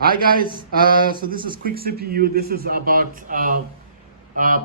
Hi guys, so this is quick CPU. This is about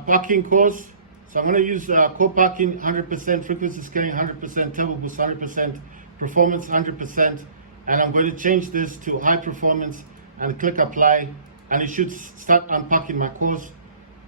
parking course. So I'm going to use core parking 100%, frequency scaling 100%, turbo boost 100%, performance 100%, and I'm going to change this to high performance and click apply, and it should start unpacking my course.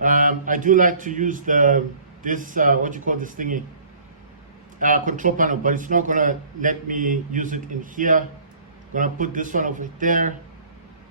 I do like to use this thingy, control panel, but it's not going to let me use it in here. I'm going to put this one over there.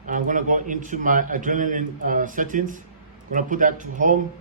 I'm going to go into my adrenaline settings. I'm going to put that to home.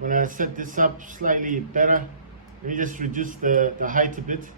I'm going to set this up slightly better. Let me just reduce the height a bit.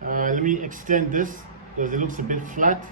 Let me extend this because it looks a bit flat.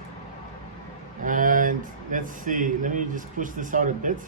And let's see, let me just push this out a bit.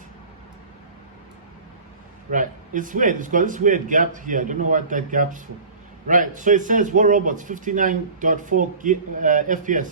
Right, it's weird. It's got this weird gap here. I don't know what that gap's for. Right, so it says War Robots 59.4 FPS.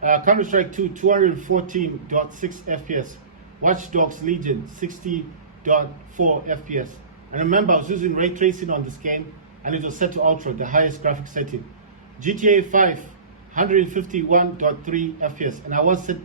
Counter-Strike 2, 214.6 FPS. Watch Dogs Legion, 60.4 FPS. And remember, I was using ray tracing on this game, and it was set to ultra, the highest graphics setting. GTA 5, 151.3 FPS, and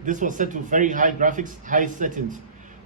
this was set to very high graphics, high settings.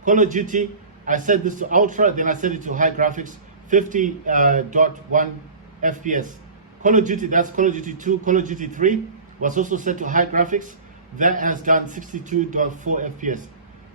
Call of Duty, I set this to ultra, then I set it to high graphics, 50.1 FPS. Call of Duty, that's Call of Duty 2, Call of Duty 3. Was also set to high graphics. That has done 62.4 FPS.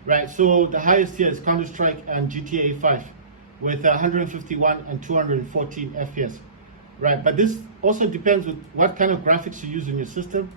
Right, so the highest here is Counter-Strike and GTA 5 with 151 and 214 FPS. Right, but this also depends with what kind of graphics you use in your system.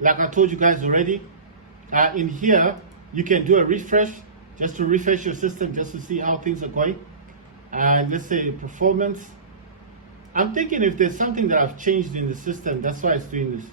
Like I told you guys already, in here you can do a refresh just to refresh your system just to see how things are going. And let's say performance. I'm thinking if there's something that I've changed in the system, that's why it's doing this.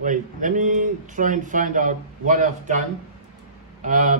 Wait, let me try and find out what I've done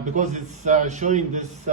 because it's showing this.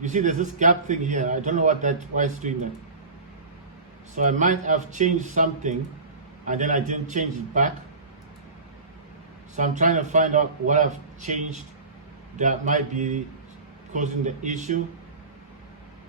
You see, there's this gap thing here. I don't know why it's doing that. So I might have changed something, and then I didn't change it back. So I'm trying to find out what I've changed that might be causing the issue.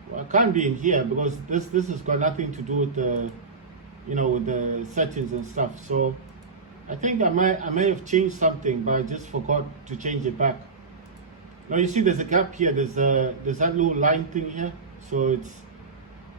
Well, it can't be in here because this has got nothing to do with the, with the settings and stuff. So I think I may have changed something, but I just forgot to change it back. Now you see there's a gap here, there's that little line thing here. So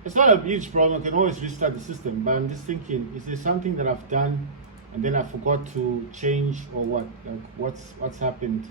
it's not a huge problem, I can always restart the system, but I'm just thinking, is there something that I've done and then I forgot to change, or what? Like what's happened?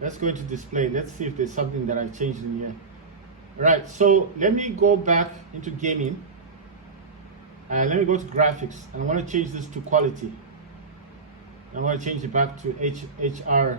Let's go into display, let's see if there's something that I changed in here. Right, so let me go back into gaming. And let me go to graphics, and I want to change this to quality. I want to change it back to HRX.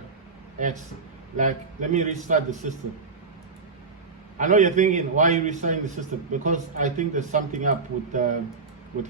Like, let me restart the system. I know you're thinking, why are you restarting the system? Because I think there's something up with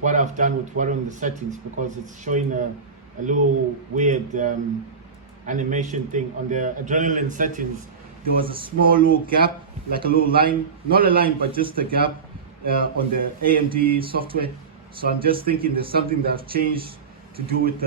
what I've done with what on the settings, because it's showing a little weird animation thing on the adrenaline settings. There was a small little gap, like a little line, not a line, but just a gap on the AMD software. So I'm just thinking there's something that I've changed to do with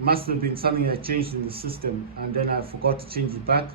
must have been something that changed in the system, and then I forgot to change it back.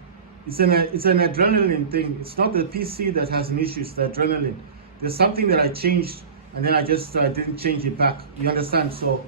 It's an adrenaline thing. It's not the PC that has an issue, it's the adrenaline. There's something that I changed, and then I just didn't change it back. You understand? So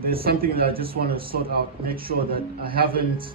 there's something that I just want to sort out, make sure that I haven't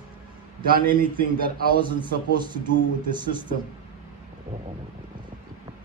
done anything that I wasn't supposed to do with the system.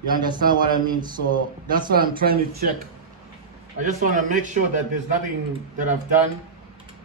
You understand what I mean? So that's what I'm trying to check. I just want to make sure that there's nothing that I've done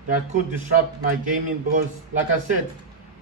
that could disrupt my gaming, because like I said,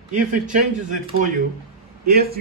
if it changes it for you, if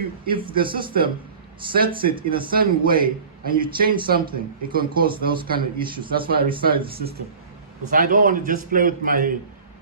the system sets it in a certain way and you change something, it can cause those kind of issues. That's why I restarted the system, because I don't want to just play with my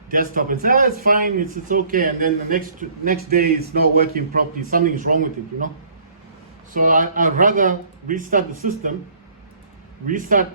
desktop and say, oh, it's fine, it's okay, and then the next day it's not working properly, something's wrong with it, So I'd rather restart the system, restart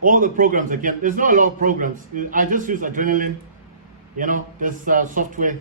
all the programs again. There's not a lot of programs. I just use Adrenaline, this software.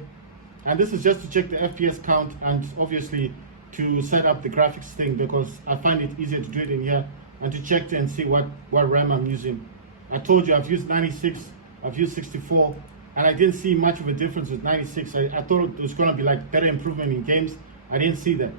And this is just to check the FPS count and obviously to set up the graphics thing, because I find it easier to do it in here and to check and see what RAM I'm using. I told you I've used 96, I've used 64, and I didn't see much of a difference with 96. I thought it was going to be like better improvement in games. I didn't see that.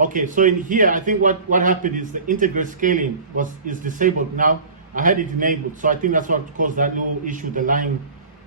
Okay, so in here, I think what happened is the integer scaling is disabled now. I had it enabled, so I think that's what caused that little issue, the line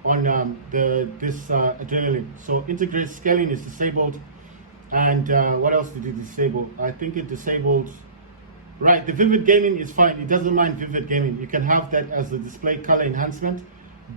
on this adrenaline. So integrated scaling is disabled, and what else did it disable? I think it disabled. Right, the vivid gaming is fine. It doesn't mind vivid gaming. You can have that as a display color enhancement,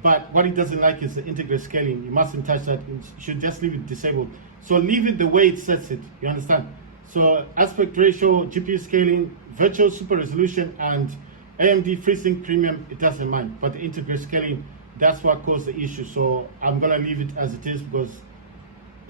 but what it doesn't like is the integrated scaling. You mustn't touch that. You should just leave it disabled. So leave it the way it sets it. You understand? So aspect ratio, GPU scaling, virtual super resolution, and AMD FreeSync Premium, it doesn't mind. But the integrated scaling, that's what caused the issue. So I'm gonna leave it as it is because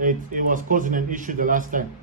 it was causing an issue the last time.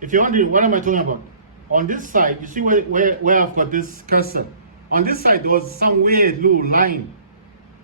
If you're wondering what am I talking about, on this side, you see where I've got this cursor. On this side, there was some weird little line,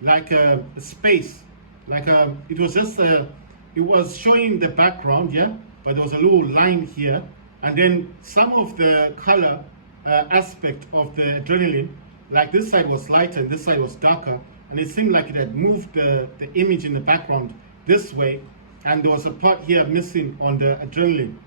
like a space, like it was just it was showing the background, yeah, but there was a little line here, and then some of the color aspect of the adrenaline, like this side was lighter and this side was darker, and it seemed like it had moved the image in the background this way, and there was a part here missing on the adrenaline.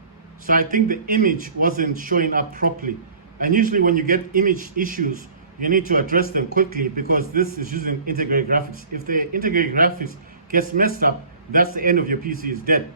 So I think the image wasn't showing up properly. And usually when you get image issues, you need to address them quickly because this is using integrated graphics. If the integrated graphics gets messed up, that's the end of your PC is dead.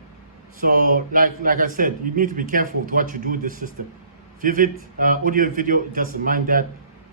So like I said, you need to be careful with what you do with this system. Vivid, audio and video, it doesn't mind that.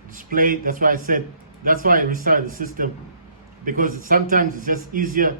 Display, that's why I said, that's why I restarted the system, because sometimes it's just easier.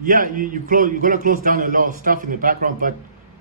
Yeah, you're gonna close down a lot of stuff in the background, but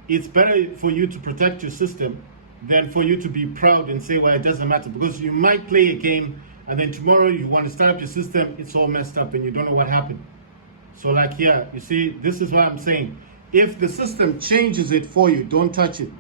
it's better for you to protect your system than for you to be proud and say, well, it doesn't matter, because you might play a game and then tomorrow you want to start up your system, it's all messed up and you don't know what happened. So like here, you see, this is what I'm saying. If the system changes it for you, don't touch it.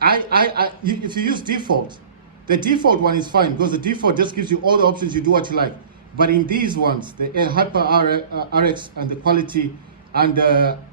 If you use default, the default one is fine because the default just gives you all the options, you do what you like. But in these ones, the Hyper RX and the quality and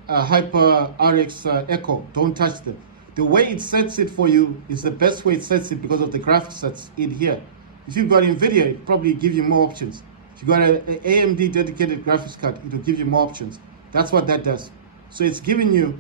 Hyper RX Echo, don't touch them. The way it sets it for you is the best way it sets it because of the graphics that's in here. If you've got NVIDIA, it probably give you more options. If you've got an AMD dedicated graphics card, it will give you more options. That's what that does. So it's giving you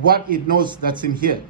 what it knows that's in here.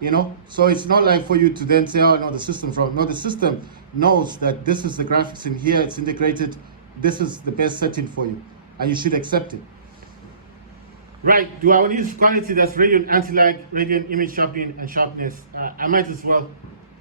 You know, so it's not like for you to then say, oh no, the system's wrong. No, the system knows that this is the graphics in here, it's integrated, this is the best setting for you, and you should accept it. Right, do I want to use quality that's Radeon anti-lag, Radeon image sharpening and sharpness? I might as well.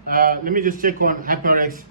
Let me just check on HyperX.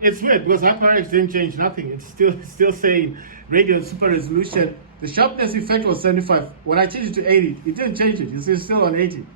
It's weird because HyperX didn't change nothing. It's still saying Radeon super resolution. The sharpness effect was 75. When I changed it to 80, it didn't change it. It's still on 80.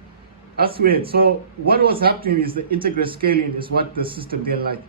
That's weird. So what was happening is the integrated scaling is what the system didn't like.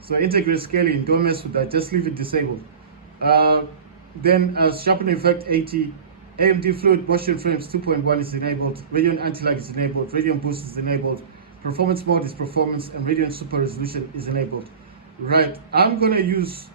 So integrated scaling, don't mess with that. Just leave it disabled. Then sharpening effect 80, AMD fluid motion frames 2.1 is enabled, Radeon anti-lag is enabled, Radeon boost is enabled, performance mode is performance, and Radeon super resolution is enabled. Right, I'm gonna use,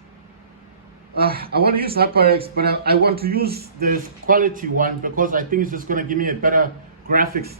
I want to use HyperX, but I want to use this quality one because I think it's just gonna give me a better graphics.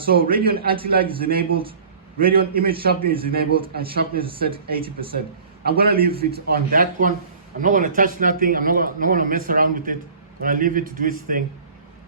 So Radeon anti-lag is enabled, Radeon image sharpening is enabled, and sharpness is set to 80%. I'm gonna leave it on that one. I'm not going to touch nothing. I'm not going to mess around with it. I'm going to leave it to do its thing.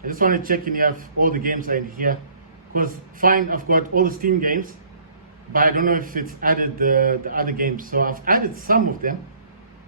I just want to check in here if all the games are in here. Because fine, I've got all the Steam games, but I don't know if it's added the other games. So I've added some of them.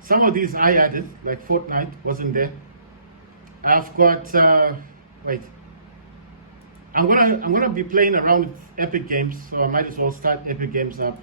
Some of these I added, like Fortnite wasn't there. I've got wait. I'm gonna be playing around with Epic Games, so I might as well start Epic Games up.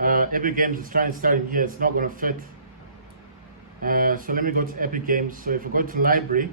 Epic Games is trying to start in here. It's not going to fit. So let me go to Epic Games. So if I go to library,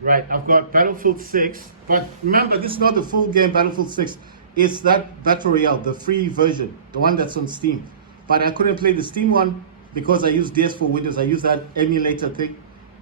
right, I've got Battlefield 6, but remember this is not the full game Battlefield 6, it's that Battle Royale, the free version, the one that's on Steam. But I couldn't play the Steam one because I use DS4 Windows, I use that emulator thing.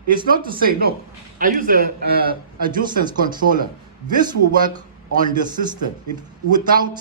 It's not to say, no, I use a DualSense controller. This will work on the system without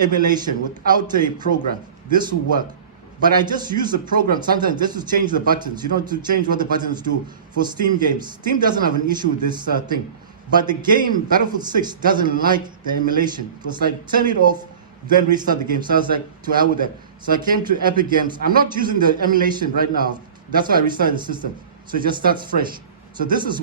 emulation, without a program. This will work. But I just use the program sometimes just to change the buttons, you know, to change what the buttons do for Steam games. Steam doesn't have an issue with this thing. But the game, Battlefield 6, doesn't like the emulation. It was like, turn it off, then restart the game. So I was like, to hell with that. So I came to Epic Games. I'm not using the emulation right now. That's why I restarted the system. So it just starts fresh. So this is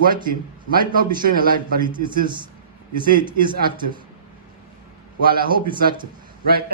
working. Might not be showing a light, but it is, you see, it is active. Well, I hope it's active. Right.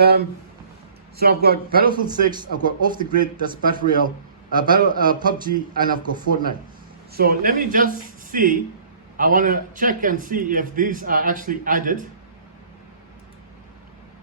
So I've got Battlefield 6, I've got Off the Grid, that's Battle Royale, PUBG, and I've got Fortnite. So let me just see. I want to check and see if these are actually added.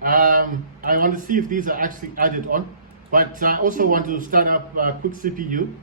I want to see if these are actually added on, but I also want to start up quick CPU,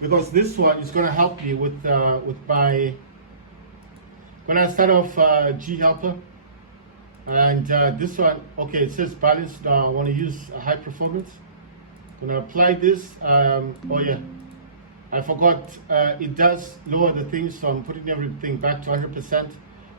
because this one is going to help me with my, when I start off G Helper. And this one, okay, it says balanced. Now I want to use a high performance. I'm going to apply this. Oh yeah, I forgot, it does lower the things, so I'm putting everything back to 100%.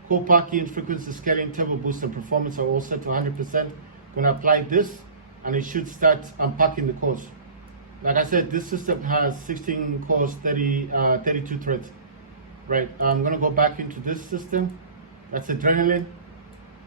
Core parking, frequency scaling, turbo boost, and performance are all set to 100%. I'm going to apply this, and it should start unpacking the cores. Like I said, this system has 16 cores, 32 threads. Right, I'm going to go back into this system. That's Adrenaline.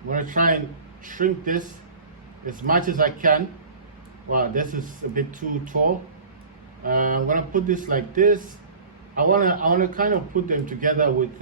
I'm going to try and shrink this as much as I can. Wow, this is a bit too tall. I'm going to put this like this. I want to kind of put them together with,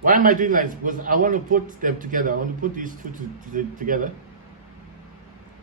why am I doing this? Because I want to put them together. I want to put these two together.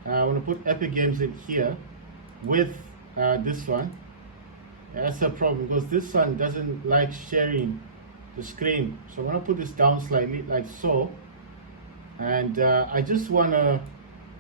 I want to put Epic Games in here with this one. Yeah, that's a problem, because this one doesn't like sharing the screen. So I'm going to put this down slightly like so. And I just want to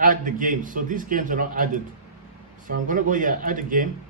add the games. So these games are not added. So I'm going to go here, add a game.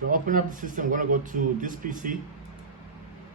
So open up the system. I'm going to go to this PC. I'm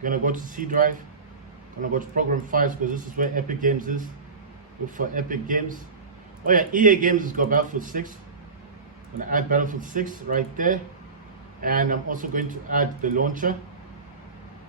going to go to C drive. I'm going to go to program files, because this is where Epic Games is. Look for Epic Games. Oh yeah, EA Games has got Battlefield 6. I'm going to add Battlefield 6 right there. And I'm also going to add the launcher.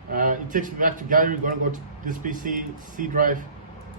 It takes me back to gallery. I'm going to go to this PC, C drive,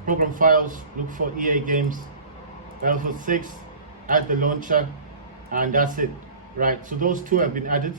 program files, look for EA Games, Battlefield 6, add the launcher, and that's it. Right, so those two have been added.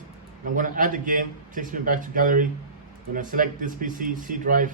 I'm going to add the game, takes me back to gallery. I'm going to select this PC, C drive,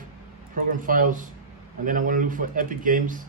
program files, and then I'm going to look for Epic Games.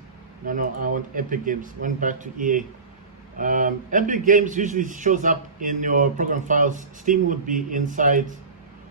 No, I want Epic Games. Went back to EA. Epic Games usually shows up in your program files. Steam would be inside.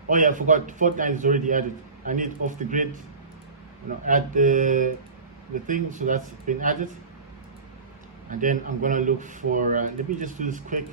Oh yeah, I forgot, Fortnite is already added. I need off the grid. Add the thing, so that's been added. And then I'm gonna look for, let me just do this quick.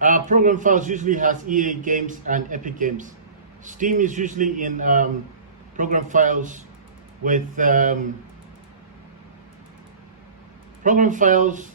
Program files usually has EA Games and Epic Games. Steam is usually in program files with program files.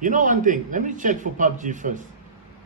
You know one thing, let me check for PUBG first.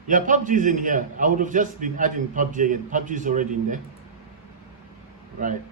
Yeah, PUBG is in here. I would have just been adding PUBG again. PUBG is already in there. Right.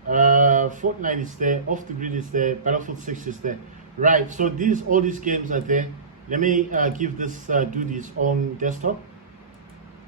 Fortnite is there. Off the Grid is there. Battlefield 6 is there. Right. So all these games are there. Let me give this dude his own desktop.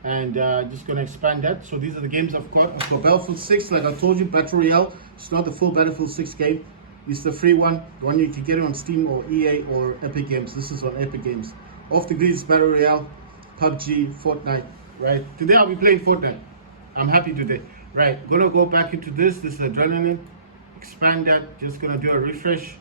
And just going to expand that. So these are the games I've got. I've got Battlefield 6, like I told you, Battle Royale. It's not the full Battlefield 6 game. It's the free one. The one you can get it on Steam or EA or Epic Games. This is on Epic Games. Off the Grid is Battle Royale, PUBG, Fortnite. Right. Today I'll be playing Fortnite. I'm happy today. Right. Gonna go back into this. This is Adrenaline. Expand that. Just gonna do a refresh.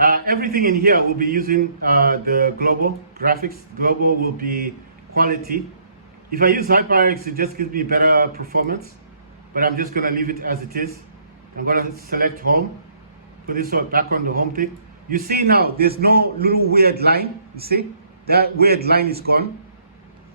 Everything in here will be using the global graphics. Global will be quality. If I use HyperX, it just gives me better performance, but I'm just gonna leave it as it is. I'm gonna select home, put this back on the home thing. You see now, there's no little weird line. You see, that weird line is gone,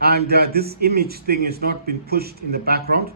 and this image thing is not been pushed in the background.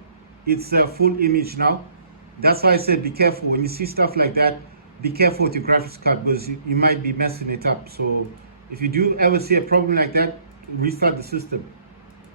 It's a full image now. That's why I said be careful when you see stuff like that. Be careful with your graphics card, because you might be messing it up. So if you do ever see a problem like that, restart the system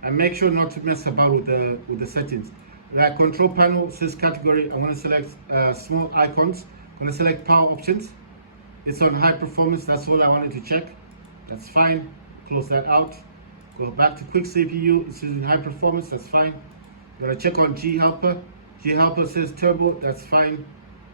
and make sure not to mess about with the settings. That control panel says category. I'm going to select small icons. I'm going to select power options. It's on high performance. That's all I wanted to check. That's fine. Close that out. Go back to quick CPU. It says in high performance. That's fine. I'm going to check on G Helper. G Helper says turbo. That's fine.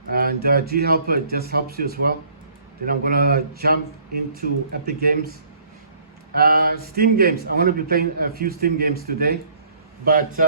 And G Helper just helps you as well. Then I'm going to jump into Epic Games. Steam games. I'm going to be playing a few Steam games today. But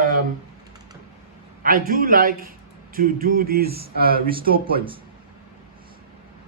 I do like to do these restore points.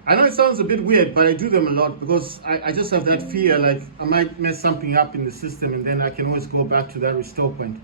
I know it sounds a bit weird, but I do them a lot because I just have that fear, like I might mess something up in the system, and then I can always go back to that restore point.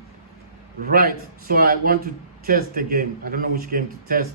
Right, so I want to test the game. I don't know which game to test.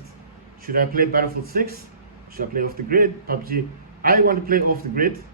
Should I play Battlefield 6? Should I play Off the Grid? PUBG? I want to play Off the Grid.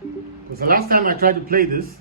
Because the last time I tried to play this,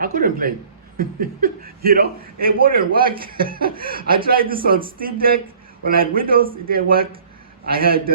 I couldn't play it. You know, it wouldn't work. I tried this on Steam Deck when I had Windows, it didn't work. I had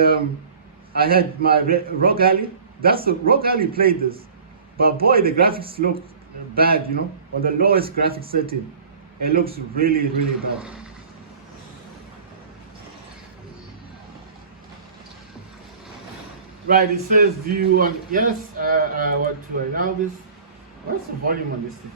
my Rogue Ally. That's the Rogue Ally played this, but boy, the graphics looked bad. You know, on the lowest graphics setting, it looks really, really bad. Right, it says view on, yes, I want to allow this. What's the volume on this thing?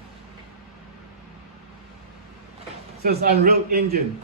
It says Unreal Engine.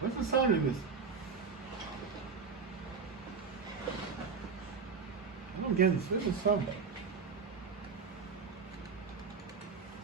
What's the sound in this? I don't get this. Where's the sound?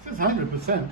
It says 100%.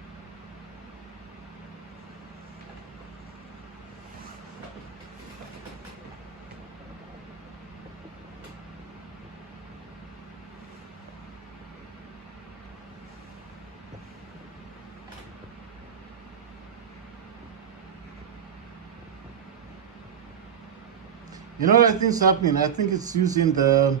You know what I think is happening? I think it's using the,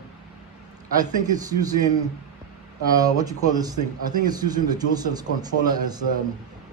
what you call this thing? I think it's using the DualSense controller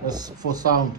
as for sound.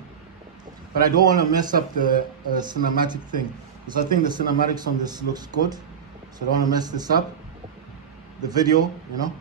But I don't want to mess up the cinematic thing, because I think the cinematics on this looks good. So I don't want to mess this up. The video, you know,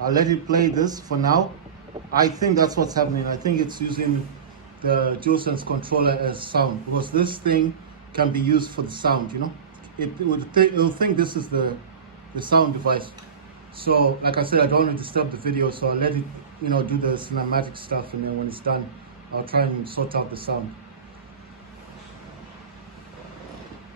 I'll let it play this for now. I think that's what's happening. I think it's using the DualSense controller as sound, because this thing can be used for the sound, you know. It'll think this is the sound device. So like I said, I don't want to disturb the video, so I'll let it, you know, do the cinematic stuff, and then when it's done, I'll try and sort out the sound.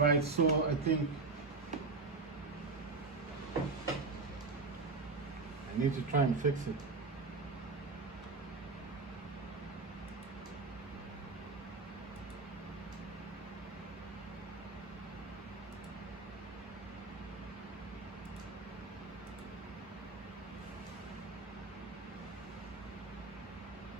Right, so I think I need to try and fix it.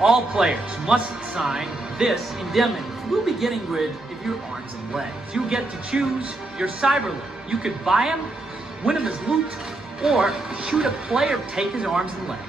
All players must sign this indemnity. We'll be getting rid of your arms and legs. You get to choose your cyberlink. You could buy him, win him as loot, or shoot a player, take his arms and legs.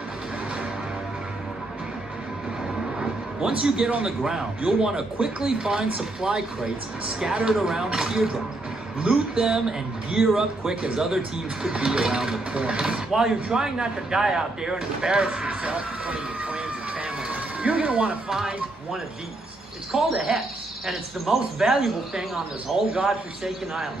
Once you get on the ground, you'll want to quickly find supply crates scattered around Teardrop. Loot them and gear up quick as other teams could be around the corner. While you're trying not to die out there and embarrass yourself in front of your friends and family, you're going to want to find one of these. It's called a hex, and it's the most valuable thing on this whole godforsaken island.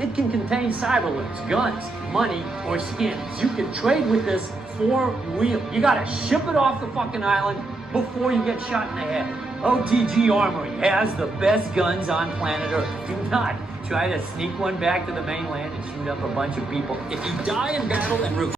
It can contain cyberlims, guns, money, or skins. You can trade with this for real. You gotta ship it off the fucking island before you get shot in the head. OTG Armory has the best guns on planet Earth. Do not try to sneak one back to the mainland and shoot up a bunch of people. If you die in battle and